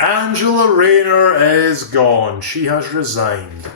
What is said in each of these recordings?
Angela Rayner is gone. She has resigned.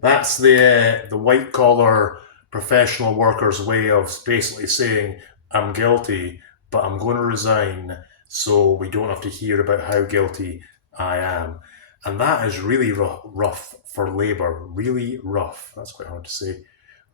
That's the white collar professional workers' way of basically saying, I'm guilty, but I'm going to resign so we don't have to hear about how guilty I am. And that is really rough for Labour. Really rough. That's quite hard to say.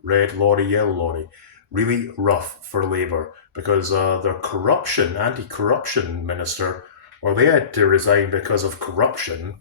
Red lorry, yellow lorry. Really rough for Labour because their anti-corruption minister, or they had to resign because of corruption,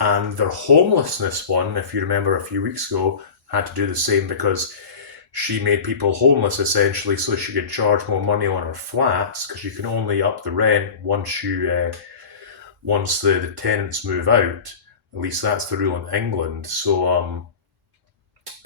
and their homelessness one, if you remember a few weeks ago, had to do the same because she made people homeless essentially so she could charge more money on her flats because you can only up the rent once the tenants move out. At least that's the rule in England. So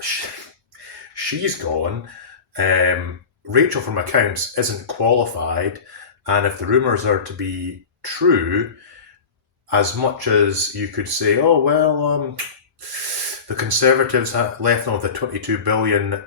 she, she's gone. Rachel from accounts isn't qualified, and if the rumours are to be true, as much as you could say, oh well, the Conservatives left on with a £22 billion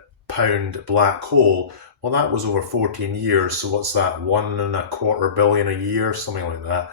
black hole. Well, that was over 14 years, so what's that? £1.25 billion a year, something like that.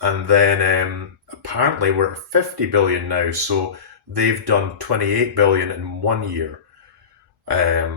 And then apparently we're at 50 billion now, so they've done 28 billion in 1 year.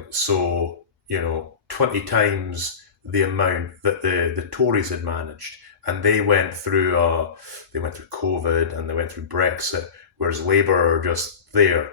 So 20 times the amount that the Tories had managed, and they went through COVID and they went through Brexit, whereas Labour are just there.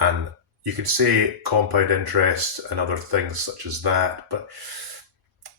And you could say compound interest and other things such as that, but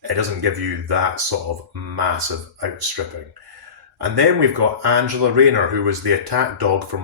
it doesn't give you that sort of massive outstripping. And then we've got Angela Rayner, who was the attack dog for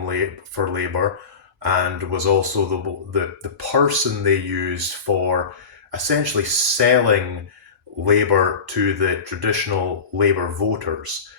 Labour, and was also the person they used for essentially selling Labour to the traditional Labour voters.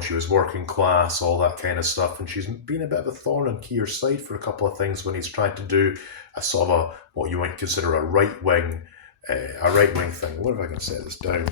She was working class, all that kind of stuff, and she's been a bit of a thorn in Keir's side for a couple of things when he's tried to do a sort of what you might consider a right wing thing. What if I can set this down?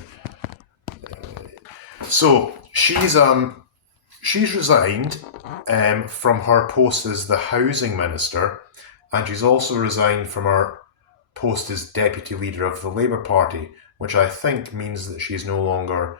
So she's resigned from her post as the housing minister, and she's also resigned from her post as deputy leader of the Labour Party, which I think means that she's no longer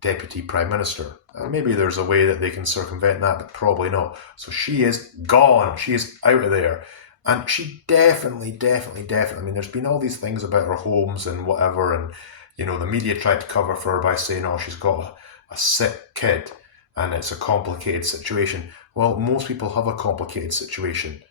deputy prime minister. Maybe there's a way that they can circumvent that, but probably not. So she is gone. She is out of there. And she definitely, I mean, there's been all these things about her homes and whatever, and the media tried to cover for her by saying, oh, she's got a sick kid and it's a complicated situation. Well, most people have a complicated situation,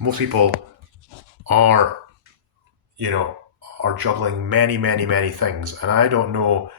Most people are, are juggling many, many, many things. And I don't know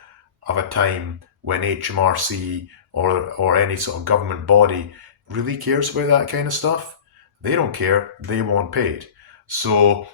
of a time when HMRC or any sort of government body really cares about that kind of stuff. They don't care. They want paid. So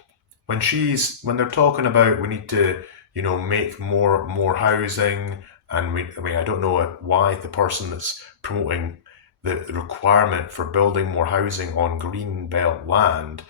when they're talking about we need to, make more housing, and I don't know why the person that's promoting the requirement for building more housing on green belt land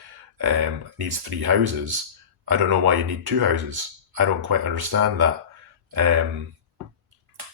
needs 3 houses. I don't know why you need 2 houses. I don't quite understand that.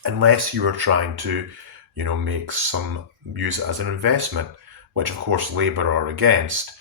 Unless you are trying to, use it as an investment, which of course Labour are against.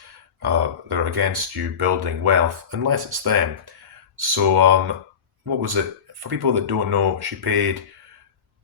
They're against you building wealth, unless it's them. So, what was it? For people that don't know, she paid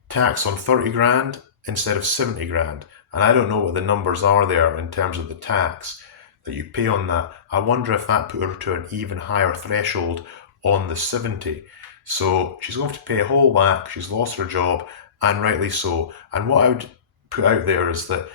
tax on 30 grand instead of 70 grand. And I don't know what the numbers are there in terms of the tax that you pay on that. I wonder if that put her to an even higher threshold on the 70. So she's going to have to pay a whole whack. She's lost her job, and rightly so. And what I would put out there is that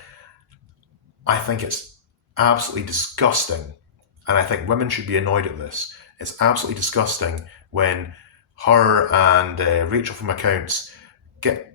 I think it's absolutely disgusting, and I think women should be annoyed at this. It's absolutely disgusting when her and Rachel from accounts get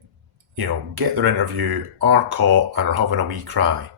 their interview, are caught, and are having a wee cry.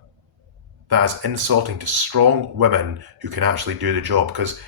That is insulting to strong women who can actually do the job. Because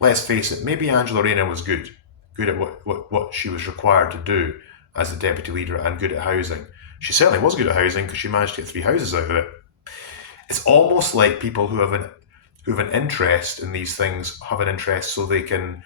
let's face it, maybe Angela Rayner was good at what she was required to do as the deputy leader, and good at housing. She certainly was good at housing because she managed to get 3 houses out of it. It's almost like people who have an interest in these things have an interest so they can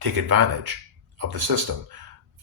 take advantage of the system.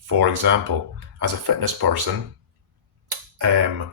For example, as a fitness person, and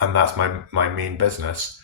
that's my main business,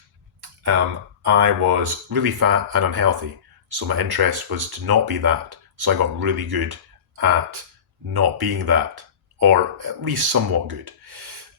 I was really fat and unhealthy. So my interest was to not be that. So I got really good at not being that, or at least somewhat good.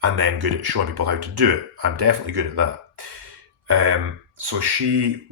and then good at showing people how to do it. I'm definitely good at that. So she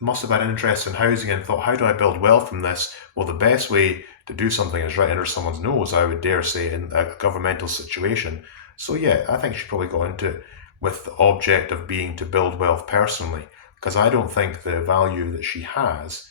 must have had an interest in housing and thought, how do I build wealth from this? Well, the best way to do something is right under someone's nose, I would dare say, in a governmental situation. So yeah, I think she probably got into it with the object of being to build wealth personally, because I don't think the value that she has,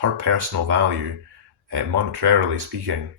her personal value, monetarily speaking,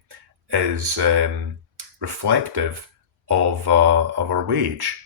is reflective of her wage.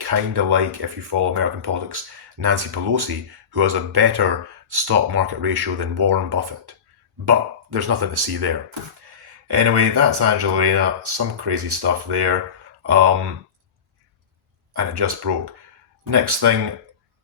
Kind of like, if you follow American politics, Nancy Pelosi, who has a better stock market ratio than Warren Buffett. But there's nothing to see there. Anyway, that's Angela Rayner. Some crazy stuff there. And it just broke. Next thing,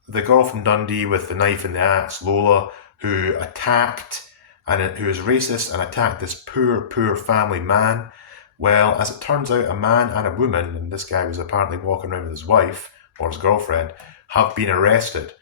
the girl from Dundee with the knife and the axe, Lola, who attacked and who is racist and attacked this poor family man. Well, as it turns out, a man and a woman, and this guy was apparently walking around with his wife or his girlfriend, have been arrested.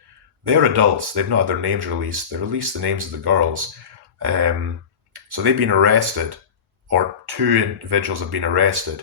They're adults. They've not had their names released. They released the names of the girls. So they've been arrested, or two individuals have been arrested.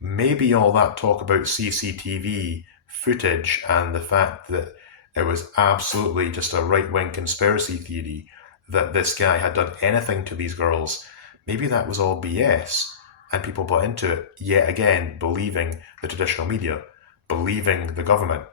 Maybe all that talk about CCTV footage and the fact that it was absolutely just a right-wing conspiracy theory that this guy had done anything to these girls, maybe that was all BS. And people bought into it, yet again, believing the traditional media, believing the government,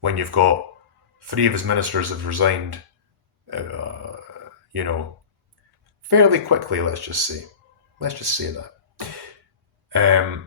when you've got 3 of his ministers have resigned, fairly quickly, let's just say. Let's just say that.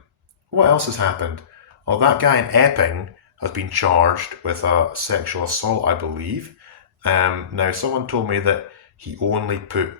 What else has happened? Well, that guy in Epping has been charged with a sexual assault, I believe. Now, someone told me that he only put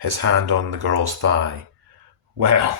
his hand on the girl's thigh. Well,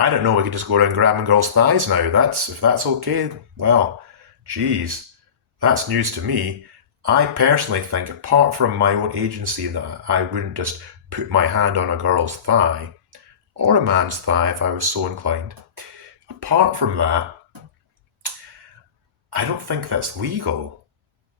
I don't know, we could just go around grabbing girls' thighs now. If that's okay, well, geez, that's news to me. I personally think, apart from my own agency, that I wouldn't just put my hand on a girl's thigh, or a man's thigh if I was so inclined. Apart from that, I don't think that's legal.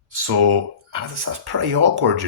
So that's pretty awkward,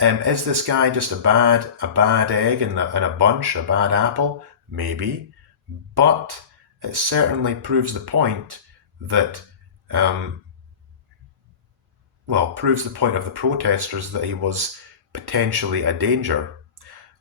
Is this guy just a bad egg in a bunch, a bad apple? Maybe, but it certainly proves the point that, proves the point of the protesters that he was potentially a danger.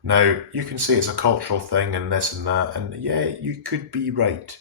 Now, you can say it's a cultural thing and this and that, and yeah, you could be right.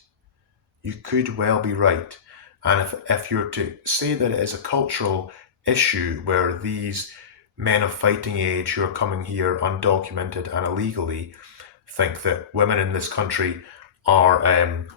You could well be right. And if you're to say that it is a cultural issue where these men of fighting age who are coming here undocumented and illegally think that women in this country are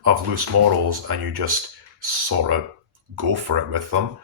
of loose morals and you just sort of go for it with them,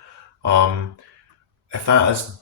if that is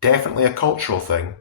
definitely a cultural thing,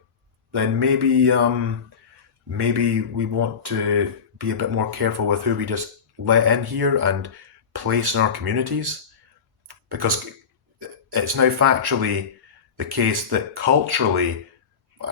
then maybe we want to be a bit more careful with who we just let in here and place in our communities, because it's now factually the case that culturally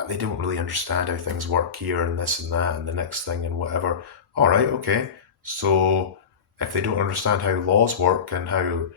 they don't really understand how things work here and this and that and the next thing and whatever. All right, okay. So if they don't understand how laws work and how,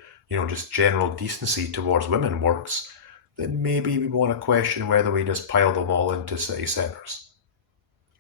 just general decency towards women works, then maybe we want to question whether we just pile them all into city centres.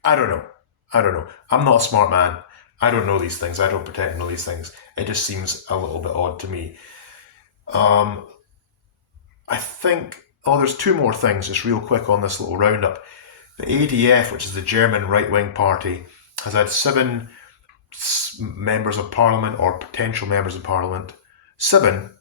I don't know. I'm not a smart man. I don't know these things. I don't pretend to know these things. It just seems a little bit odd to me. I think, there's 2 more things just real quick on this little roundup. The ADF, which is the German right-wing party, has had 7 members of parliament or potential members of parliament, 7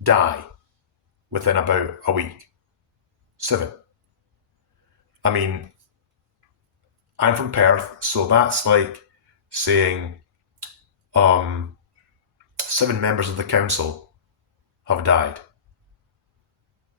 die within about a week. 7. I mean, I'm from Perth, so that's like saying 7 members of the council have died.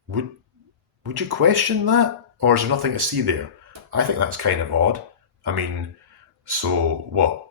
Would you question that? Or is there nothing to see there? I think that's kind of odd. I mean, so what?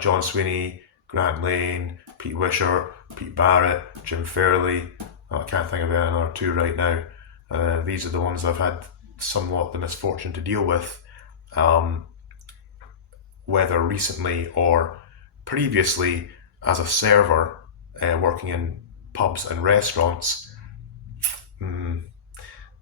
John Swinney, Grant Lane, Pete Wisher, Pete Barrett, Jim Fairley. I can't think of another 2 right now. These are the ones I've had somewhat the misfortune to deal with, whether recently or previously as a server working in pubs and restaurants.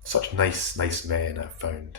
Such nice men I've found.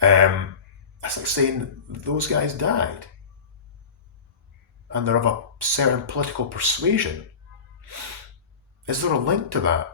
That's like saying those guys died. and they're of a certain political persuasion. Is there a link to that?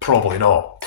Probably not.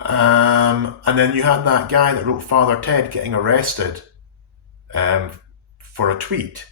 And then you had that guy that wrote Father Ted getting arrested for a tweet.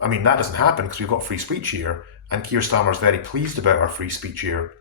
I mean, that doesn't happen because we've got free speech here, and Keir Starmer's very pleased about our free speech here.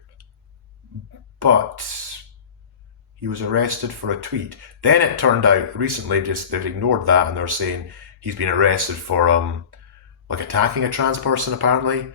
But he was arrested for a tweet. Then it turned out recently they've ignored that and they're saying he's been arrested for like attacking a trans person apparently.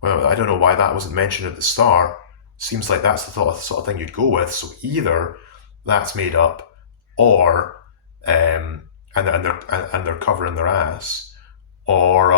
Well, I don't know why that wasn't mentioned at the start. Seems like that's the sort of thing you'd go with. So either that's made up, or and they're covering their ass, or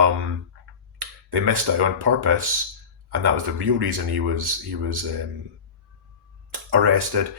they missed out on purpose, and that was the real reason he was arrested,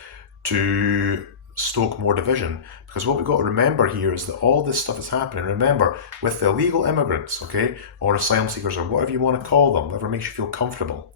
to stoke more division. Because what we've got to remember here is that all this stuff is happening. Remember, with the illegal immigrants, okay, or asylum seekers, or whatever you want to call them, whatever makes you feel comfortable.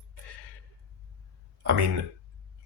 I mean,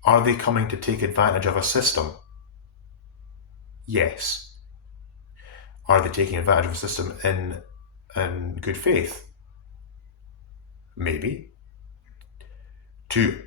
are they coming to take advantage of a system? Yes. Are they taking advantage of a system in good faith? Maybe. To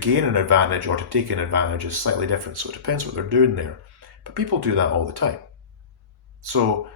gain an advantage or to take an advantage is slightly different, so it depends what they're doing there. But people do that all the time. So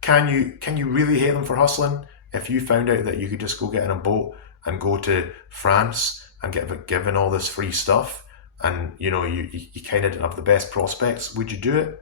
can you really hate them for hustling if you found out that you could just go get in a boat and go to France and get given all this free stuff, and you kind of didn't have the best prospects? Would you do it?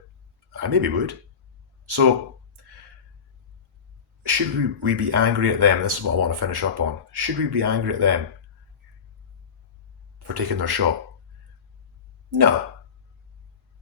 I maybe would. So should we be angry at them? This is what I want to finish up on. Should we be angry at them for taking their shot? No,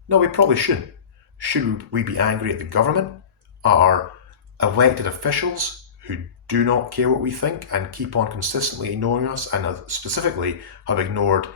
we probably shouldn't. Should we be angry at the government, our elected officials who do not care what we think and keep on consistently ignoring us, and specifically have ignored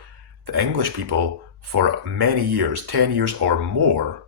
the English people for many years, 10 years or more?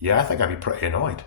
Yeah, I think I'd be pretty annoyed.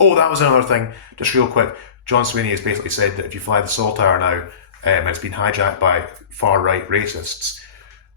Oh, that was another thing, just real quick. John Swinney has basically said that if you fly the Saltire now, it's been hijacked by far-right racists.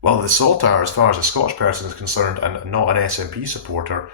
Well, the Saltire, as far as a Scottish person is concerned, and not an SNP supporter,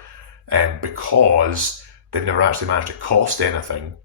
because they've never actually managed to cost anything.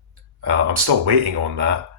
I'm still waiting on that,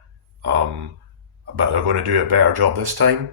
but they're going to do a better job this time.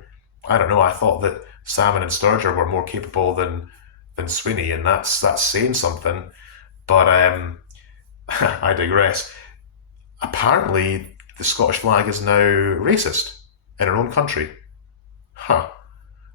I don't know, I thought that Salmon and Sturgeon were more capable than Swinney, and that's saying something. But I digress. Apparently, the Scottish flag is now racist in our own country. Huh.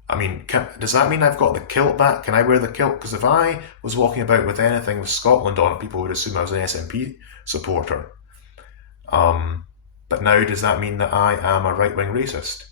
I mean, does that mean I've got the kilt back? Can I wear the kilt? Because if I was walking about with anything with Scotland on it, people would assume I was an SNP supporter. But now, does that mean that I am a right-wing racist?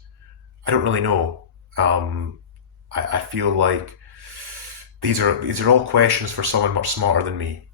I don't really know. I feel like these are all questions for someone much smarter than me.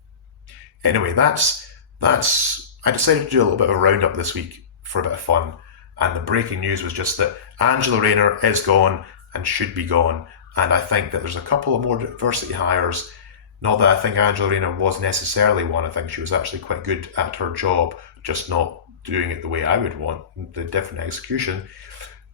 Anyway, that's. I decided to do a little bit of a roundup this week for a bit of fun, and the breaking news was just that Angela Rayner is gone and should be gone, and I think that there's a couple of more diversity hires. Not that I think Angela Rayner was necessarily one. I think she was actually quite good at her job, just not doing it the way I would want, the different execution.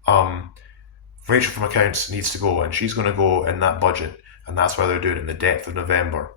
Rachel from Accounts needs to go, and she's going to go in that budget, and that's why they're doing it in the depth of November,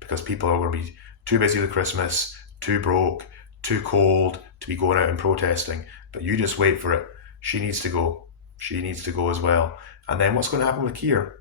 because people are going to be too busy with Christmas, too broke, too cold to be going out and protesting. But you just wait for it. She needs to go. She needs to go as well. And then what's going to happen with Keir?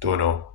Don't know.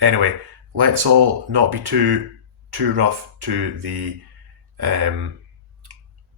Anyway, let's all not be too rough to the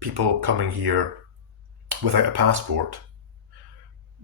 people coming here without a passport.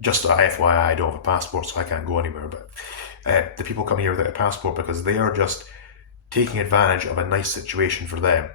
Just FYI, I don't have a passport, so I can't go anywhere. But the people coming here without a passport, because they are just taking advantage of a nice situation for them,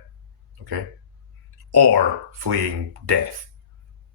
okay? Or fleeing death.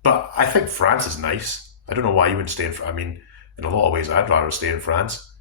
But I think France is nice. I don't know why you wouldn't stay in France. I mean, in a lot of ways, I'd rather stay in France.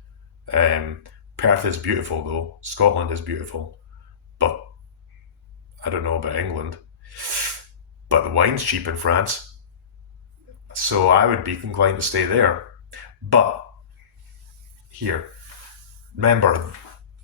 Perth is beautiful, though. Scotland is beautiful. But I don't know about England. But the wine's cheap in France. So I would be inclined to stay there. But here, remember,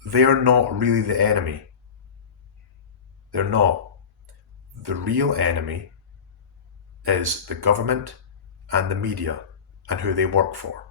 they're not really the enemy. They're not. The real enemy is the government and the media and who they work for,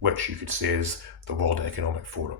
which you could say is the World Economic Forum,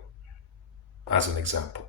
as an example.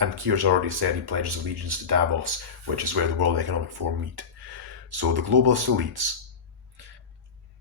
And Keir's already said he pledges allegiance to Davos, which is where the World Economic Forum meet. So the globalist elites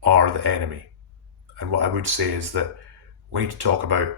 are the enemy. And what I would say is that we need to talk about,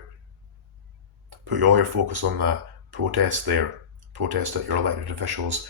put all your focus on that, protest there, protest at your elected officials,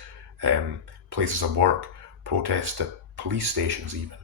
places of work, protest at police stations even.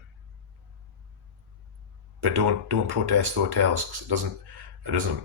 But don't protest the hotels, because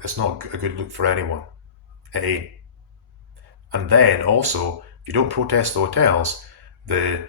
it's not a good look for anyone. It ain't. And then also, if you don't protest the hotels, the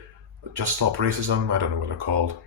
Just Stop Racism, I don't know what they're called,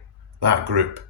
that group,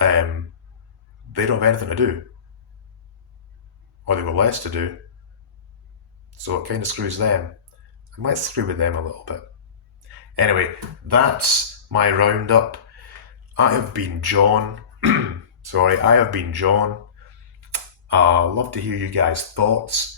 they don't have anything to do, or they've got less to do, so it kind of screws them. It might screw with them a little bit. Anyway, that's my roundup. I have been John. I have been John. Love to hear you guys' thoughts.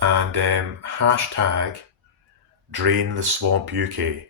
And hashtag Drain the Swamp UK.